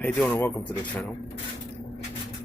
How you doing, and welcome to the channel.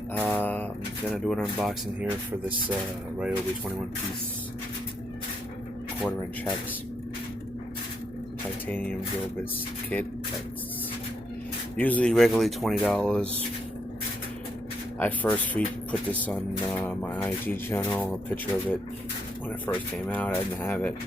I'm gonna do an unboxing here for this Ryobi 21-piece quarter-inch hex titanium drill bits kit. That's usually regularly $20. I first put this on my IG channel, a picture of it when it first came out. I didn't have it.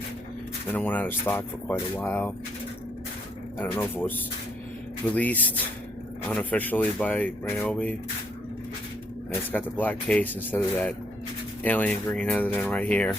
Then it went out of stock for quite a while. I don't know if it was released unofficially by Ryobi. It's got the black case instead of that alien green other than right here.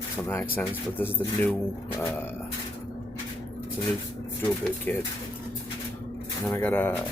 Some accents, but this is the new it's a new dual bit kit. And then I got a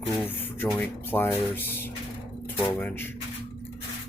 groove joint pliers, 12-inch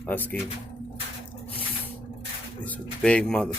Husky. These are big mother.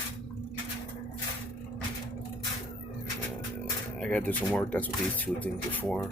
I gotta do some work. That's what these two things are for.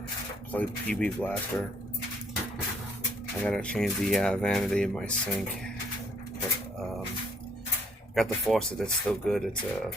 Play PB blaster. I gotta change the vanity in my sink. But, got the faucet that's still good. It's a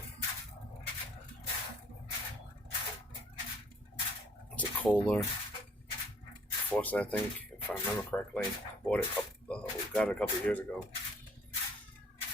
Kohler faucet, I think, if I remember correctly. Bought it got it a couple of years ago.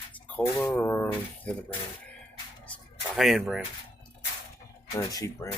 It's a Kohler or the other brand. It's a high-end brand. Not a cheap brand.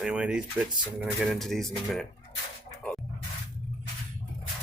Anyway, these bits, I'm going to get into these in a minute.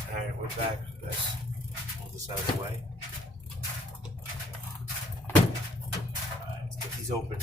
Alright, we're back. Let's move this out of the way. Alright, let's get these open.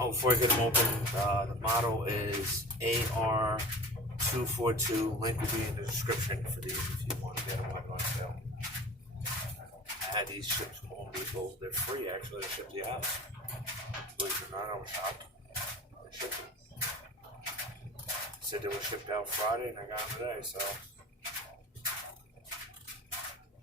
Oh, before I get them open, the model is AR2042. Link will be in the description for these if you want to get them on sale. I had these shipped from Home Depot. They're free, actually. They ship to your house. Believe it or not, I was shocked. They shipped them. Said they were shipped out Friday, and I got them today, so.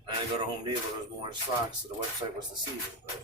I didn't go to Home Depot. There was more in stock, so the website was deceiving, but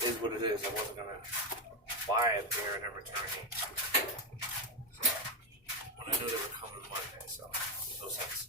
it is what it is. I wasn't going to buy a pair and then return it. So, when I knew they were coming Monday, so no sense.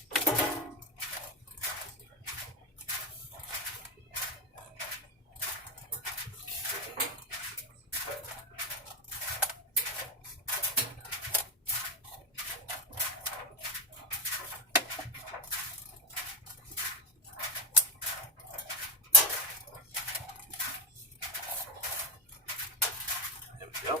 Yep.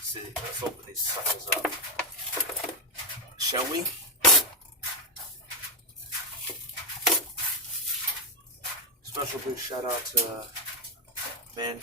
See, let's open these suckers up. Shall we? Special big shout out to Man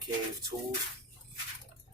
Cave Tools.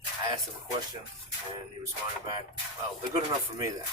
I asked him a question and he responded back, well, they're good enough for me then.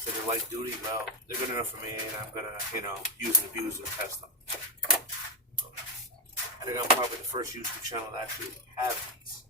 So they're light duty, well, they're good enough for me and I'm gonna, use and abuse and test them. I think I'm probably the first YouTube channel that actually have these.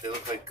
They look like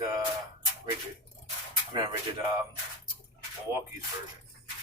Milwaukee's version,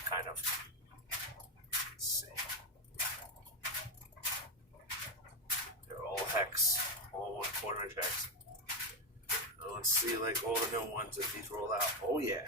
kind of. Let's see. They're all hex, all 1/4-inch hex. Now let's see, like all the new ones, if these roll out. Oh yeah,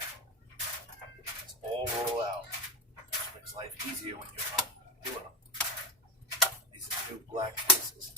it's all roll out. Makes life easier when you're not doing them. New black cases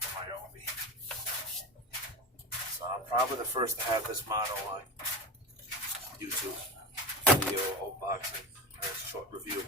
from Ryobi. So I'm probably the first to have this model on YouTube video unboxing and a short review.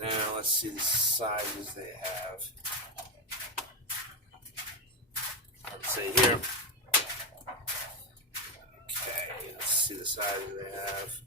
Now let's see the sizes they have. Let's say here. Okay, let's see the sizes they have.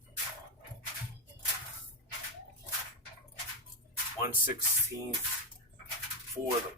1/16 for them.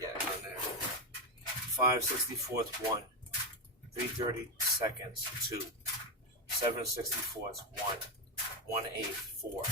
Yeah, on there. 5/64 1. 3/32 2. 7/64 1. 1/8 4.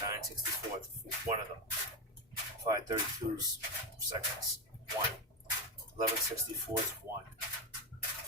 9/64 one of them. 5/32 1. 11/64 1.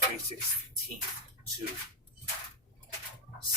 3/16 2.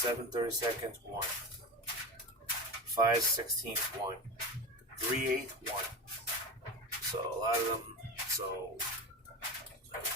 7/32, 1. 5/16, 1. 3/8, 1. So a lot of them, so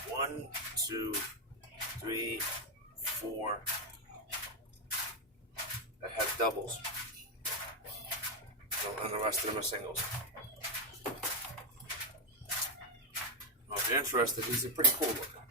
1, 2, 3, 4 that have doubles. And the rest of them are singles. Now, if you're interested, these are pretty cool looking.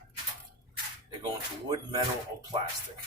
They go into wood, metal, or plastic.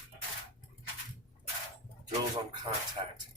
Drills on contact.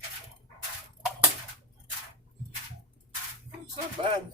It's not bad.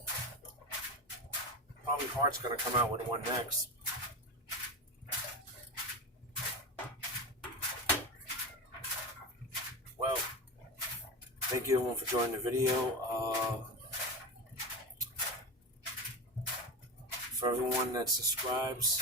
Probably Hart's going to come out with one next. Well, thank you everyone for joining the video. For everyone that subscribes,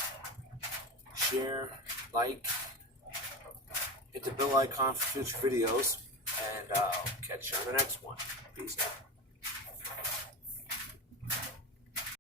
share, like, hit the bell icon for future videos, and I'll catch you on the next one. Peace out.